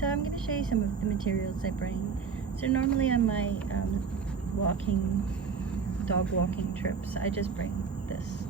So I'm going to show you some of the materials I bring. So normally on my dog walking trips, I just bring this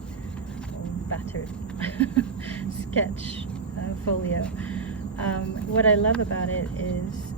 old battered sketch folio. What I love about it is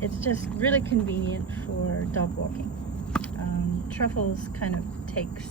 it's just really convenient for dog walking. Truffles kind of takes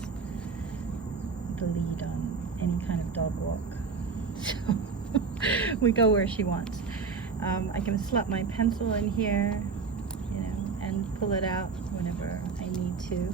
the lead on any kind of dog walk, so we go where she wants. I can slot my pencil in here, and pull it out whenever I need to.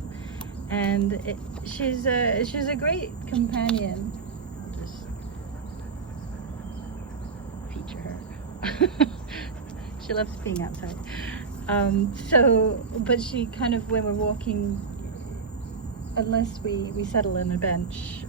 And she's a great companion. I'll just feature her. She loves being outside. But she kind of, when we're walking, unless we settle in a bench,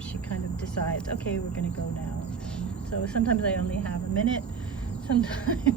she kind of decides, okay, we're gonna go now. So sometimes I only have a minute. Sometimes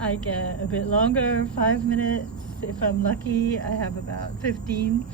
I get a bit longer, 5 minutes. If I'm lucky, I have about 15,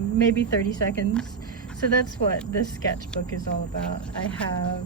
maybe 30 seconds. So that's what this sketchbook is all about. I have,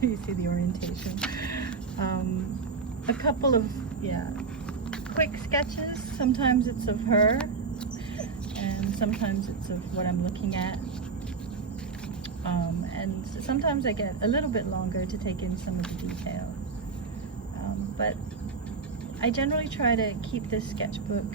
you see the orientation, a couple of, quick sketches. Sometimes it's of her, and sometimes it's of what I'm looking at. And sometimes I get a little bit longer to take in some of the detail. But I generally try to keep this sketchbook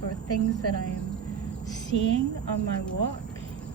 for things that I am seeing on my walk,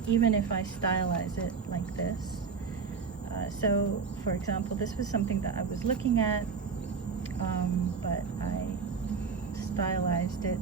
even if I stylize it like this. So, for example, this was something that I was looking at, but I stylized it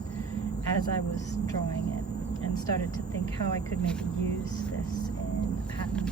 as I was drawing it and started to think how I could maybe use this in patterns.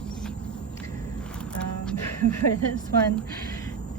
For this one,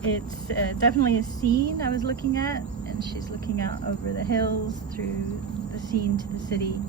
it's definitely a scene I was looking at, and she's looking out over the hills through the scene to the city.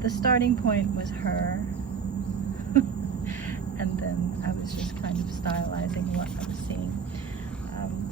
The starting point was her, and then I was just kind of stylizing what I was seeing.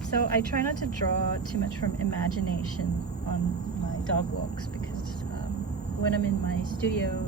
So I try not to draw too much from imagination on my dog walks, because when I'm in my studio,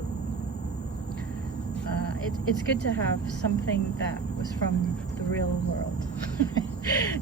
it's good to have something that was from the real world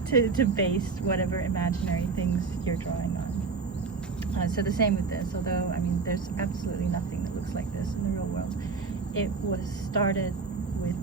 to base whatever imaginary things you're drawing on. So the same with this, although I mean there's absolutely nothing that looks like this in the real world. It was started with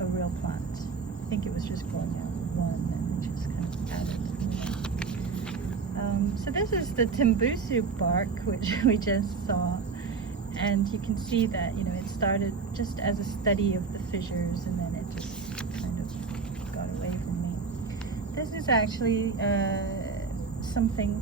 a real plant. I think it was just growing out of one, and we just kind of added it. So this is the Timbusu bark, which we just saw. And you can see that, it started just as a study of the fissures, and then it just kind of got away from me. This is actually something,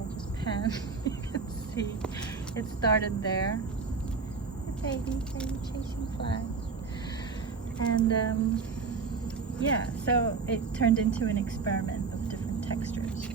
I'll just pan, you can see it started there. Hey baby chasing flies. And so it turned into an experiment of different textures.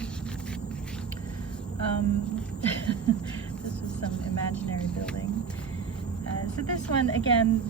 This was some imaginary building. So this one, again,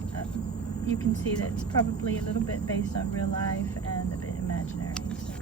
you can see that it's probably a little bit based on real life and a bit imaginary. So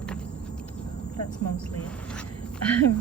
that's mostly it.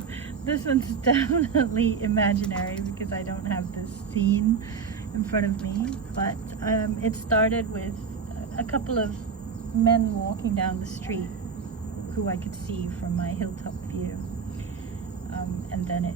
This one's definitely imaginary because I don't have this scene in front of me. But it started with a couple of men walking down the street who I could see from my hilltop view. And then it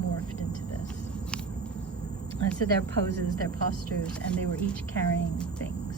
morphed into this. So their poses, their postures, and they were each carrying things.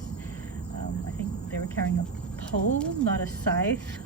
I think they were carrying a pole, not a scythe,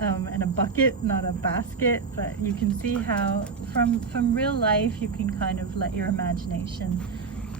and a bucket, not a basket. But you can see how, from real life, you can kind of let your imagination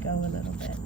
go a little bit.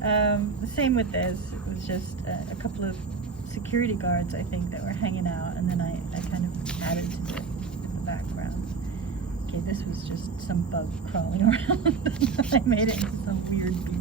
The same with this. It was just a couple of security guards, I think, that were hanging out, and then I kind of added to it in the background. Okay, this was just some bug crawling around. I made it into some weird beast.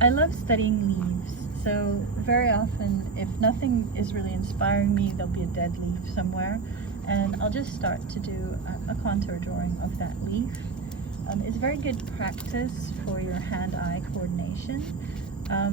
I love studying leaves, so very often, if nothing is really inspiring me, there'll be a dead leaf somewhere, and I'll just start to do a contour drawing of that leaf. It's very good practice for your hand-eye coordination.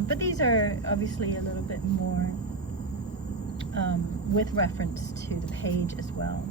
But these are obviously a little bit more with reference to the page as well.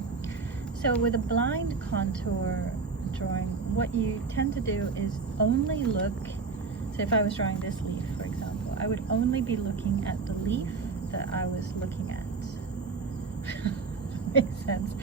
So with a blind contour drawing, what you tend to do is only look, so if I was drawing this leaf, for example, I would only be looking at the leaf that I was looking at. Makes sense,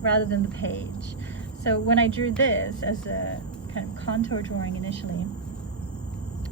rather than the page. So when I drew this as a kind of contour drawing initially,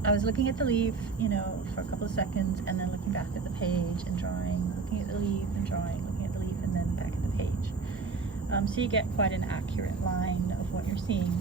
I was looking at the leaf, you know, for a couple of seconds, and then looking back at the page and drawing, looking at the leaf and drawing, looking at the leaf and then back at the page. So you get quite an accurate line of what you're seeing.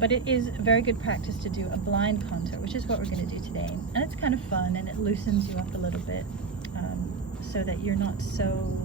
But it is very good practice to do a blind contour, which is what we're going to do today. And it's kind of fun, and it loosens you up a little bit, so that you're not so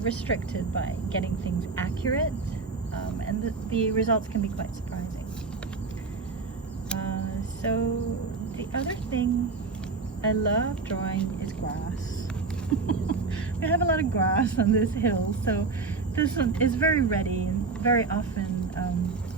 restricted by getting things accurate, and the results can be quite surprising. So the other thing I love drawing is grass. We have a lot of grass on this hill, so this one is very ready, and very often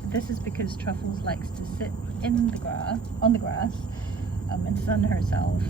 this is because Truffles likes to sit in the grass, on the grass, and sun herself.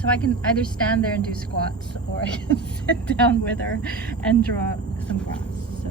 So I can either stand there and do squats, or I can sit down with her and draw some grass. So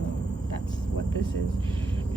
that's what this is.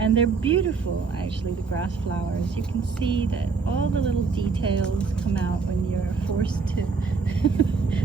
And they're beautiful, actually, the grass flowers. You can see that all the little details come out when you're forced to,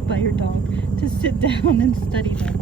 by your dog, to sit down and study them.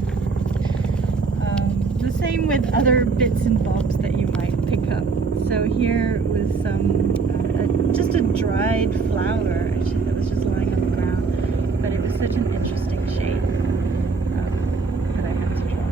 The same with other bits and bobs that you might pick up. So here was just a dried flower, actually, that was just lying on the ground, but it was such an interesting shape that I had to draw.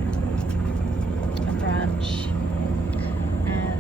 A branch.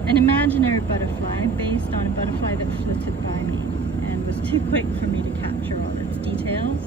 An imaginary butterfly based on a butterfly that flitted by me and was too quick for me to capture all its details,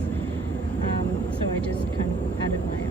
so I just kind of added my own.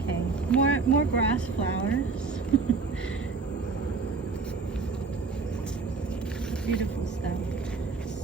Okay, more grass flowers. Beautiful stuff.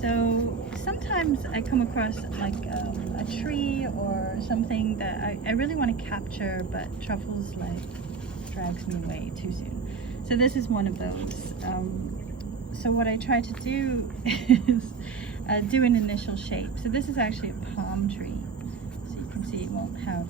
So sometimes I come across like a tree or something that I really want to capture, but Truffles drags me away too soon. So this is one of those. So what I try to do is do an initial shape. So this is actually a palm tree. So you can see it won't have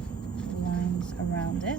lines around it.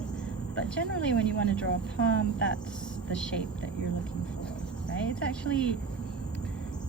But generally when you want to draw a palm, that's the shape that you're looking for, right? It's actually,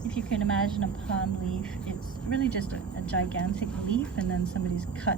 if you can imagine a palm leaf, it's really just a gigantic leaf and then somebody's cut,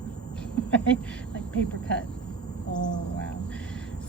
right? Like paper cut all around.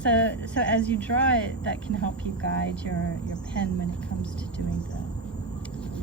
So as you draw it, that can help you guide your pen when it comes to doing the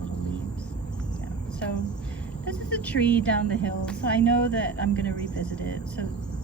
little leaves. Yeah. So this is a tree down the hill, so I know that I'm going to revisit it.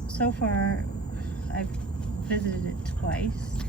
So far I've visited it twice,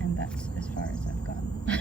and that's as far as I've gone.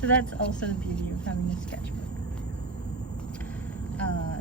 So that's also the beauty of having a sketchbook.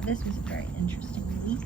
This was a very interesting leaf.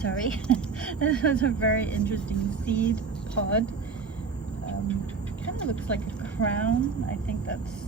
Sorry, this was a very interesting seed pod. Kind of looks like a crown. I think that's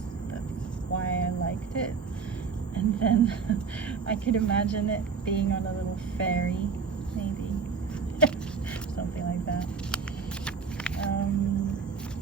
why I liked it. And then I could imagine it being on a little fairy, maybe. Something like that.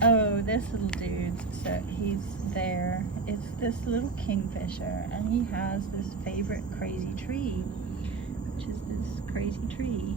Oh, this little dude, so he's there. It's this little kingfisher, and he has this favorite crazy tree, which is this crazy tree.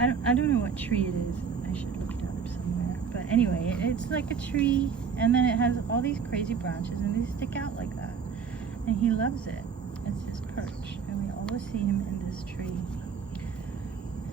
I don't know what tree it is. I should look it up somewhere. But anyway, it's like a tree, and then it has all these crazy branches, and they stick out like that. And he loves it. It's his perch, and we always see him in this tree.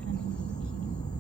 And he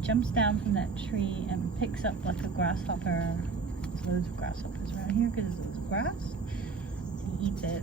jumps down from that tree and picks up like a grasshopper. There's loads of grasshoppers around here because there's loads of grass. And he eats it,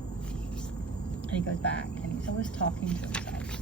and he goes back, and he's always talking to himself,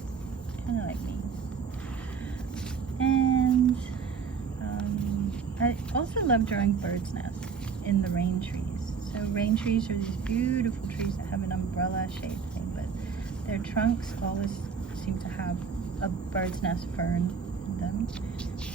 kind of like me. And I also love drawing bird's nests in the rain trees. So rain trees are these beautiful trees that have an umbrella shaped thing, but their trunks always seem to have a bird's nest fern in them.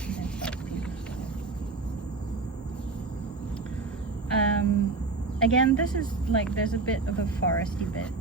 And they're quite beautiful. Again, this is like, there's a bit of a foresty bit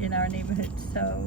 in our neighborhood, so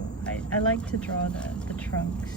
I like to draw the trunks.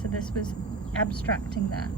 So this was abstracting that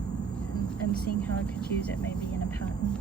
and seeing how I could use it maybe in a pattern.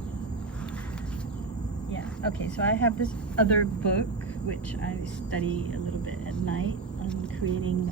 Yeah, okay, so I have this other book which I study a little bit at night on creating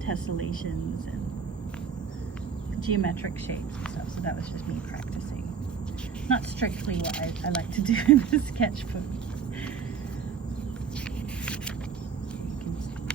tessellations and geometric shapes and stuff, so that was just me practicing. Not strictly what I like to do in the sketchbook.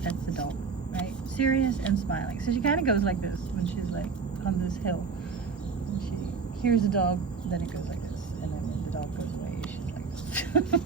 That's the dog, right? Serious and smiling. So she kind of goes like this when she's like on this hill. And she hears a dog, then it goes like this. And then when the dog goes away, she's like this.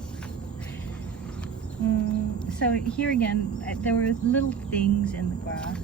So here again, there were little things in the grass,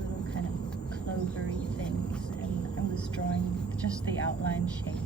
little kind of clovery things, and I was drawing just the outline shape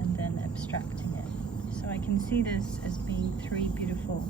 and then abstracting it. So I can see this as being three beautiful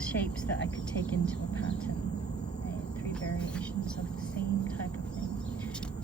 shapes that I could take into a pattern, right? Three variations of the same type of thing.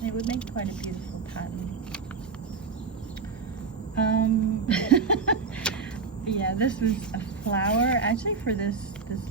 And it would make quite a beautiful pattern. Yeah, this was a flower, actually for this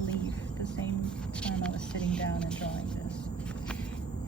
leaf, the same time I was sitting down and drawing this.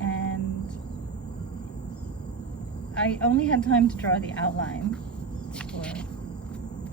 And I only had time to draw the outline before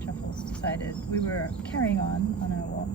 Truffles decided we were carrying on our walk.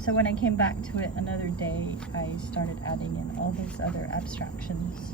So when I came back to it another day, I started adding in all these other abstractions,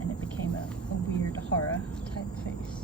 and it became a weird horror type face.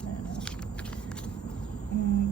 I don't know.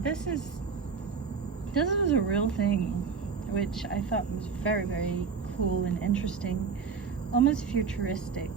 This was a real thing, which I thought was very, very cool and interesting, almost futuristic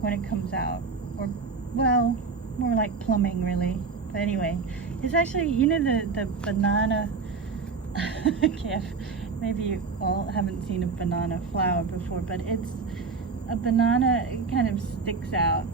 when it comes out, or well, more like plumbing really. But anyway, it's actually, you know, the banana. Okay, maybe you all haven't seen a banana flower before, but it's a banana. It kind of sticks out,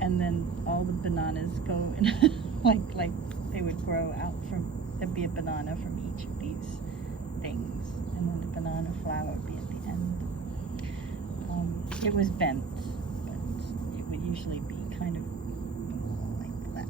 and then all the bananas go in. like they would grow out from, there'd be a banana from each of these things, and then the banana flower would be at the end. It was bent, but it would usually be kind of like that.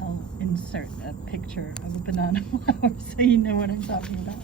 I'll insert a picture of a banana flower so you know what I'm talking about.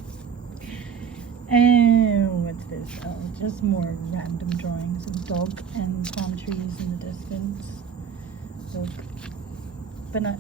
And what's this? Oh, just more random drawings of dog and palm trees in the distance.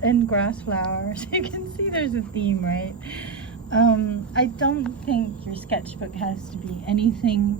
And grass flowers. You can see there's a theme, right? I don't think your sketchbook has to be anything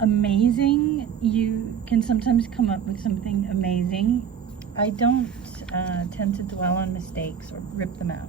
amazing. You can sometimes come up with something amazing. I don't tend to dwell on mistakes or rip them out.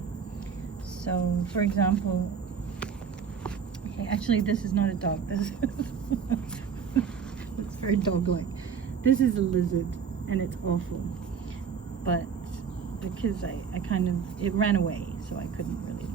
So, for example, okay, actually this is not a dog. This is it's very dog-like. This is a lizard, and it's awful. But because I kind of, it ran away, so I couldn't really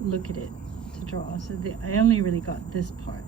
look at it to draw. So I only really got this part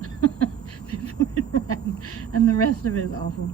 before it ran, and the rest of it is awful.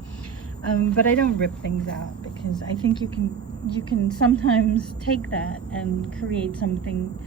But I don't rip things out, because I think you can sometimes take that and create something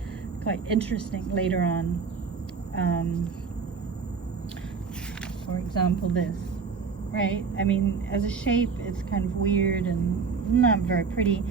quite interesting later on. For example, this. Right? I mean, as a shape, it's kind of weird and not very pretty,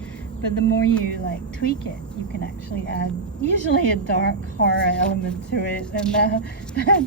but the more you like tweak it, you can actually add usually a dark horror element to it, and that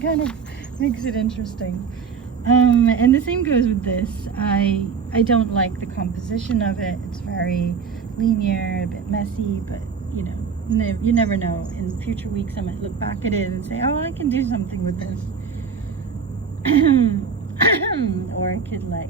kind of makes it interesting. And the same goes with this. I don't like the composition of it. It's very linear, a bit messy, but you know, you never know. In future weeks, I might look back at it and say, oh, I can do something with this. Or I could like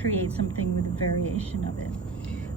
create something with a variation of it.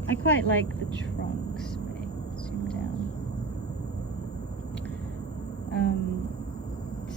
I quite like the trunks. Right, zoom down.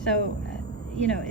So you know,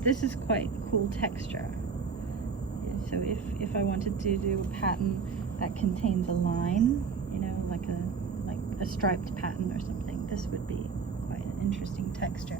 this is quite cool texture. So if I wanted to do a pattern that contains a line, you know, like a striped pattern or something, this would be quite an interesting texture.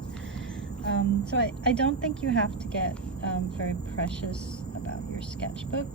So I don't think you have to get very precious about your sketchbook.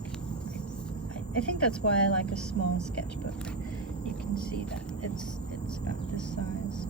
I think that's why I like a small sketchbook. You can see that it's about this size,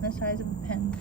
the size of a pen,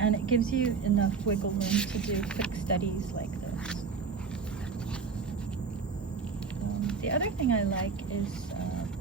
and it gives you enough wiggle room to do quick studies like this. The other thing I like is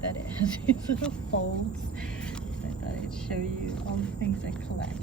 that it has these little folds. So I thought I'd show you all the things I collect.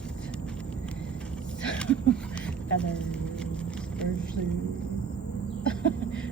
Feathers, bird flu.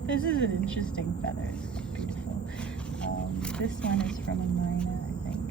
This is an interesting feather. It's beautiful. This one is from a myna, I think.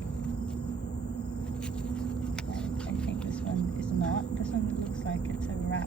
I think this one is not. This one looks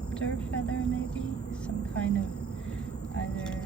raptor feather, maybe some kind of either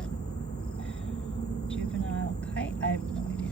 juvenile kite. I have no idea.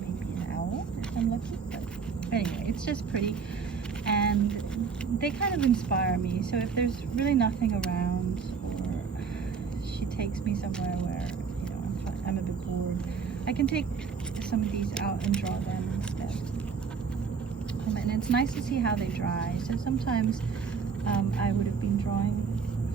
Maybe an owl if I'm lucky. But anyway, it's just pretty, and they kind of inspire me. So if there's really nothing around, or she takes me somewhere where I'm a bit bored, I can take some of these out and draw them instead. And it's nice to see how they dry. So sometimes I would have been drawing,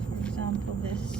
for example, this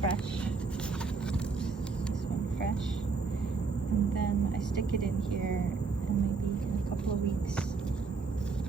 fresh, and then I stick it in here, and maybe in a couple of weeks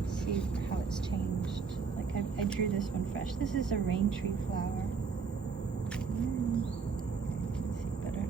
see how it's changed. Like I drew this one fresh. This is a rain tree flower. See better.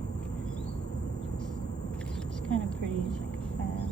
It's kind of pretty. It's like a fan.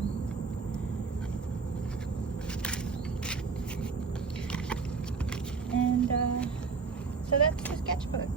And so that's the sketchbook.